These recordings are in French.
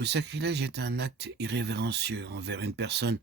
Le sacrilège est un acte irrévérencieux envers une personne,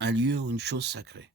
un lieu ou une chose sacrée.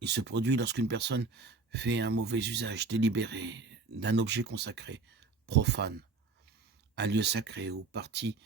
Il se produit lorsqu'une personne fait un mauvais usage délibéré d'un objet consacré, profane, un lieu sacré ou partie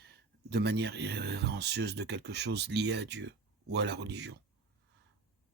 de manière irrévérencieuse de quelque chose lié à Dieu ou à la religion.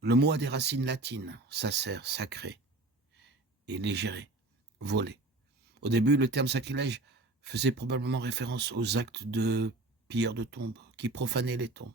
Le mot a des racines latines, sacer, sacré, et légere, voler. Au début, le terme sacrilège faisait probablement référence aux actes de pilleurs de tombes qui profanaient les tombes.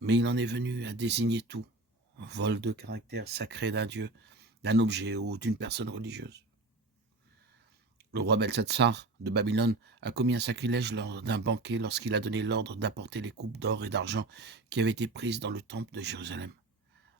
Mais il en est venu à désigner tout, vol de caractère sacré d'un dieu, d'un objet ou d'une personne religieuse. Le roi Belshazzar de Babylone a commis un sacrilège lors d'un banquet lorsqu'il a donné l'ordre d'apporter les coupes d'or et d'argent qui avaient été prises dans le temple de Jérusalem,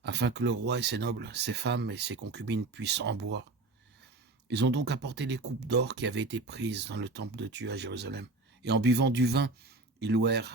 afin que le roi et ses nobles, ses femmes et ses concubines puissent en boire. Ils ont donc apporté les coupes d'or qui avaient été prises dans le temple de Dieu à Jérusalem, et en buvant du vin, ils louèrent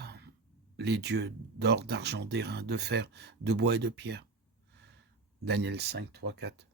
les dieux d'or, d'argent, d'airain, de fer, de bois et de pierre. Daniel 5, 3, 4.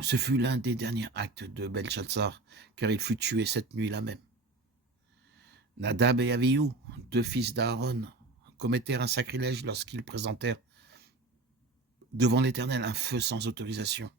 Ce fut l'un des derniers actes de Belshazzar, car il fut tué cette nuit-là même. Nadab et Abihu, deux fils d'Aaron, commettèrent un sacrilège lorsqu'ils présentèrent devant l'Éternel un feu sans autorisation,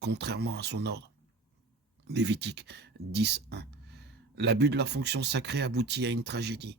contrairement à son ordre. Lévitique 10, 1. L'abus de leur fonction sacrée aboutit à une tragédie.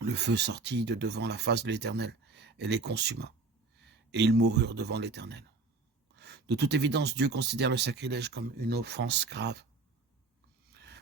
Le feu sortit de devant la face de l'Éternel et les consuma, et ils moururent devant l'Éternel. De toute évidence, Dieu considère le sacrilège comme une offense grave.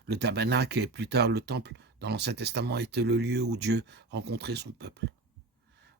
Le tabernacle et plus tard le temple dans l'Ancien Testament étaient le lieu où Dieu rencontrait son peuple.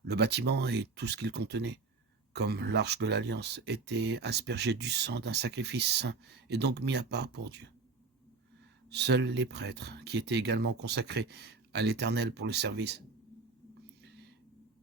Le bâtiment et tout ce qu'il contenait, comme l'arche de l'Alliance, étaient aspergés du sang d'un sacrifice saint et donc mis à part pour Dieu. Seuls les prêtres, qui étaient également consacrés à l'Éternel pour le service,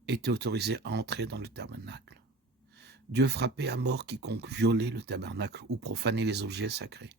étaient autorisés à entrer dans le tabernacle. Dieu frappait à mort quiconque violait le tabernacle ou profanait les objets sacrés.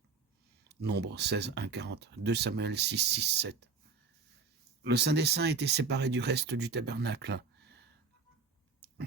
Nombre 16, 1, 40, 2 Samuel 6, 6, 7. Le Saint des Saints était séparé du reste du tabernacle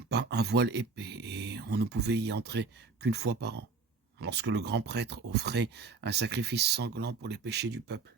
par un voile épais et on ne pouvait y entrer qu'une fois par an, lorsque le grand prêtre offrait un sacrifice sanglant pour les péchés du peuple.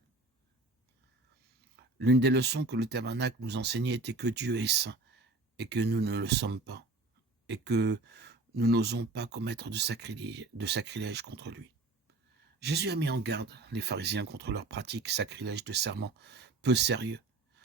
L'une des leçons que le tabernacle nous enseignait était que Dieu est saint et que nous ne le sommes pas, et que nous n'osons pas commettre de sacrilège contre lui. Jésus a mis en garde les pharisiens contre leur pratique sacrilège de serment peu sérieux.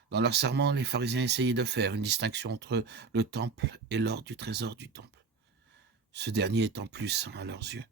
Dans leur serment, les pharisiens essayaient de faire une distinction entre le temple et l'or du trésor du temple, ce dernier étant plus saint à leurs yeux,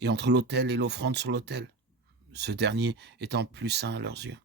et entre l'autel et l'offrande sur l'autel, ce dernier étant plus saint à leurs yeux.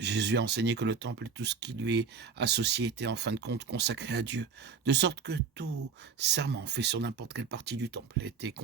Jésus a enseigné que le temple et tout ce qui lui est associé était en fin de compte consacré à Dieu, de sorte que tout serment fait sur n'importe quelle partie du temple était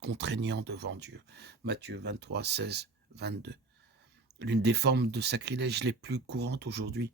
contraignant devant Dieu. Matthieu 23, 16, 22. L'une des formes de sacrilège les plus courantes aujourd'hui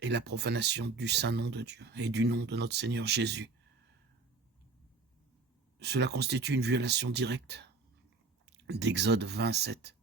est la profanation du saint nom de Dieu et du nom de notre Seigneur Jésus. Cela constitue une violation directe d'Exode 27.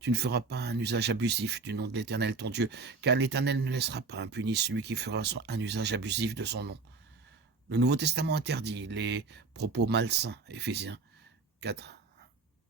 Tu ne feras pas un usage abusif du nom de l'Éternel ton Dieu, car l'Éternel ne laissera pas impuni celui qui fera un usage abusif de son nom. Le Nouveau Testament interdit les propos malsains, Éphésiens 4,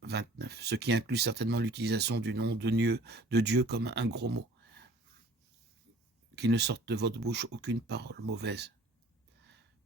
29, ce qui inclut certainement l'utilisation du nom de Dieu comme un gros mot. Qu'il ne sorte de votre bouche aucune parole mauvaise.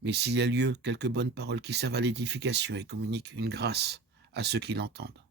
Mais s'il y a lieu, quelques bonnes paroles qui servent à l'édification et communiquent une grâce à ceux qui l'entendent.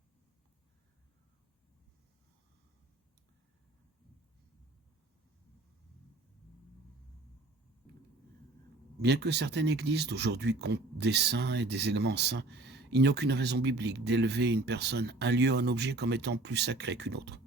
Bien que certaines églises d'aujourd'hui comptent des saints et des éléments saints, il n'y a aucune raison biblique d'élever une personne, un lieu, un objet comme étant plus sacré qu'une autre.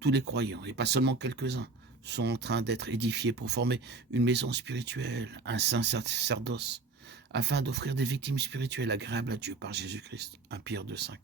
Tous les croyants, et pas seulement quelques-uns, sont en train d'être édifiés pour former une maison spirituelle, un saint sacerdoce, afin d'offrir des victimes spirituelles agréables à Dieu par Jésus-Christ. 1 Pierre 2, 5.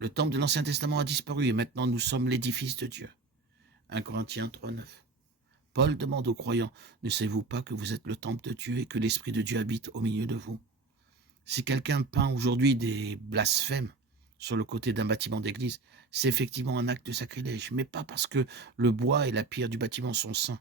Le temple de l'Ancien Testament a disparu et maintenant nous sommes l'édifice de Dieu. 1 Corinthiens 3, 9. Paul demande aux croyants, ne savez-vous pas que vous êtes le temple de Dieu et que l'Esprit de Dieu habite au milieu de vous? Si quelqu'un peint aujourd'hui des blasphèmes sur le côté d'un bâtiment d'église, c'est effectivement un acte de sacrilège, mais pas parce que le bois et la pierre du bâtiment sont saints.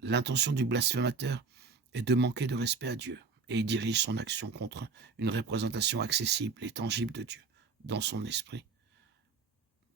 L'intention du blasphémateur est de manquer de respect à Dieu, et il dirige son action contre une représentation accessible et tangible de Dieu dans son esprit.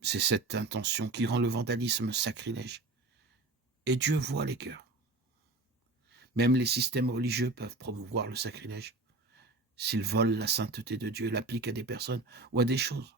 C'est cette intention qui rend le vandalisme sacrilège. Et Dieu voit les cœurs. Même les systèmes religieux peuvent promouvoir le sacrilège s'ils volent la sainteté de Dieu et l'appliquent à des personnes ou à des choses.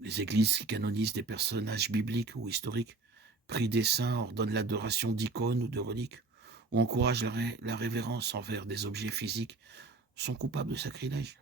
Les églises qui canonisent des personnages bibliques ou historiques, prient des saints, ordonnent l'adoration d'icônes ou de reliques, ou encouragent la révérence envers des objets physiques, sont coupables de sacrilège.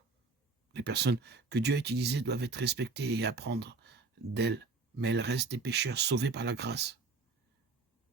Les personnes que Dieu a utilisées doivent être respectées et apprendre d'elles, mais elles restent des pécheurs sauvés par la grâce.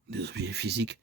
Des objets physiques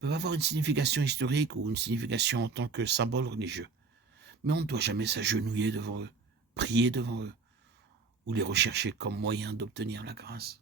peuvent avoir une signification historique ou une signification en tant que symbole religieux, mais on ne doit jamais s'agenouiller devant eux, prier devant eux, ou les rechercher comme moyen d'obtenir la grâce.